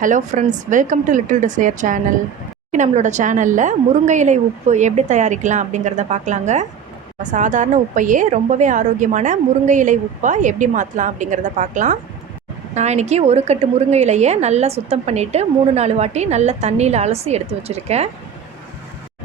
Hello friends, welcome to little desire channel. நம்மளோட சேனலில் முருங்கை இலை உப்பு எப்படி தயாரிக்கலாம் அப்படிங்கிறத பார்க்கலாங்க. சாதாரண உப்பையே ரொம்பவே ஆரோக்கியமான முருங்கை இலை உப்பாக எப்படி மாற்றலாம் அப்படிங்கிறத பார்க்கலாம். நான் இன்றைக்கி ஒரு கட்டு முருங்கை இலையை நல்லா சுத்தம் பண்ணிவிட்டு 3-4 வாட்டி நல்லா தண்ணியில் அலசி எடுத்து வச்சுருக்கேன்.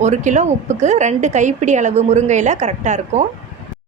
1 கிலோ உப்புக்கு 2 கைப்பிடி அளவு முருங்கை இலை கரெக்டாக இருக்கும்.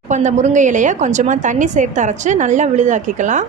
இப்போ அந்த முருங்கை இலையை கொஞ்சமாக தண்ணி சேர்த்து அரைச்சி நல்லா விழுதாக்கிக்கலாம்.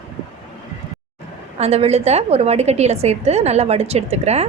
அந்த விழுதை ஒரு வடிகட்டியில் சேர்த்து நல்லா வடித்து எடுத்துக்கிறேன்.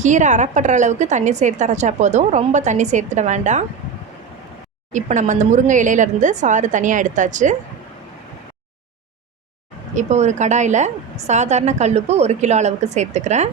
கீரை அரைப்படுற அளவுக்கு தண்ணி சேர்த்து அரைச்சா போதும், ரொம்ப தண்ணி சேர்த்துட வேண்டாம். இப்போ நம்ம அந்த முருங்கை இலையிலேருந்து சாறு தனியாக எடுத்தாச்சு. இப்போ ஒரு கடாயில் சாதாரண கல்லுப்பு 1 கிலோ அளவுக்கு சேர்த்துக்கிறேன்.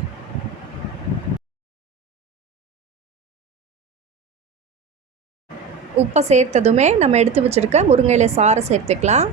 உப்பை சேர்த்ததுமே நம்ம எடுத்து வச்சுருக்க முருங்கை இலை சாறை சேர்த்துக்கலாம்.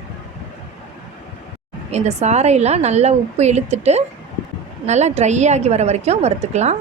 இந்த சாறையெல்லாம் நல்லா உப்பு இழுத்துட்டு நல்லா ட்ரை ஆகி வர வரைக்கும் வறுத்துக்கலாம்.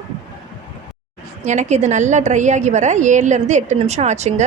எனக்கு இது நல்லா ட்ரை ஆகி வர 7-8 நிமிஷம் ஆச்சுங்க.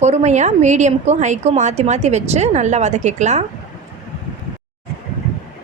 பொறுமையாக மீடியமுக்கும் ஹைக்கும் மாற்றி மாற்றி வச்சு நல்லா வதக்கிக்கலாம்.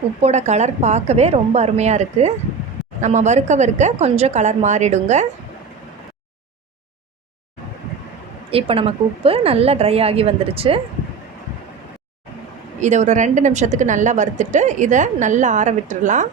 உப்போட கலர் பார்க்கவே ரொம்ப அருமையாக இருக்குது. நம்ம வறுக்க கொஞ்சம் கலர் மாறிடுங்க. இப்போ நமக்கு உப்பு நல்லா ட்ரை ஆகி வந்துடுச்சு. இதை ஒரு 2 நிமிஷத்துக்கு நல்லா வறுத்துட்டு இதை நல்லா ஆற விட்டுடலாம்.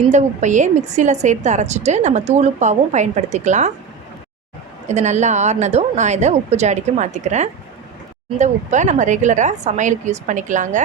இந்த உப்பையே மிக்சியில் சேர்த்து அரைச்சிட்டு நம்ம தூளுப்பாவும் பயன்படுத்திக்கலாம். இது நல்லா ஆறினதும் நான் இதை உப்பு ஜாடிக்கு மாற்றிக்கிறேன். இந்த உப்பை நம்ம ரெகுலராக சமையலுக்கு யூஸ் பண்ணிக்கலாங்க.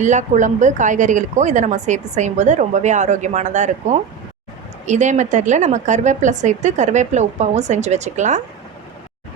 எல்லா குழம்பு காய்கறிகளுக்கும் இதை நம்ம சேர்த்து செய்யும்போது ரொம்பவே ஆரோக்கியமானதாக இருக்கும். இதே மெத்தடில் நம்ம கருவேப்பிலை சேர்த்து கருவேப்பிலை உப்பாவும் செஞ்சு வச்சுக்கலாம்.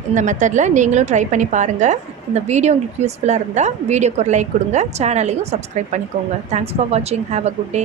இந்த மெத்தடில் நீங்களும் ட்ரை பண்ணி பாருங்கள். இந்த வீடியோ உங்களுக்கு யூஸ்ஃபுல்லாக இருந்தால் வீடியோக்கு ஒரு லைக் கொடுங்க, சேனலையும் சப்ஸ்கிரைப் பண்ணிக்கோங்க. தேங்க்ஸ் ஃபார் வாட்சிங். Have a good day.